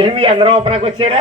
ఇవి అందరూ ఓపెనకు వచ్చారా?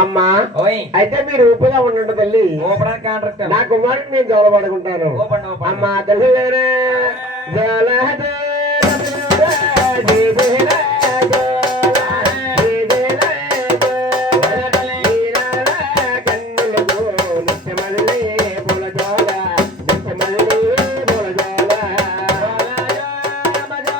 అమ్మా అయితే మీరు ఊపిగా ఉండండి తల్లి. నా కుమారుడిని నేను జోలపడుకుంటాను. అమ్మా తల్లి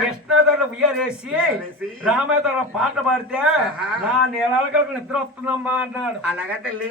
కృష్ణాధర ఉయ్యాలేసి రామేధర పాట పాడితే నా నెలలకు నిద్ర వస్తుందమ్మా అన్నాడు. అలాగా తల్లి.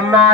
అమ్మా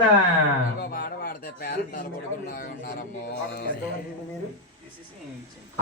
గోవిందా పాట పాడితే పేరెంట్ తలపడుకున్నా ఉన్నారమ్మో.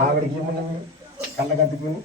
ఆవిడకి ఏముంది కళ్ళ కత్తుకుని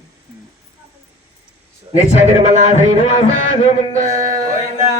నిశ్చరిమల శ్రీనివాస గోవింద గోవిందా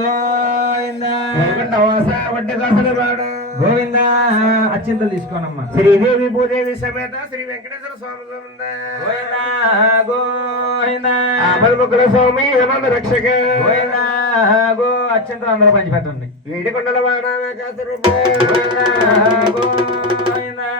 గోవిందా గోవిందవాస వడ్డీ కాసల వాడు గోవింద అత్యంతలు తీసుకోనమ్మా. శ్రీదేవి భూదేవి సమేత శ్రీ వెంకటేశ్వర స్వామి గోవింద గోవిందా గోవిందా ఆపల్ముఖుల స్వామి హేమంత రక్షక గోవిందా గో అత్యంతలు అందరూ పంచిపెట్టండి. వేడికొండల వాడ గోవిందా గోవిందా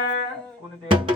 కొన్ని దేవుళ్ళు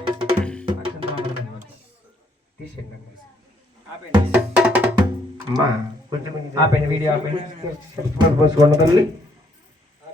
అత్యంతలు అందరూ పంచిపెట్టండి. తీసేయండి ఆపండి అమ్మా కొంచెం ఆపండి వీడియో ఆపండి. పోసుకోండి తల్లి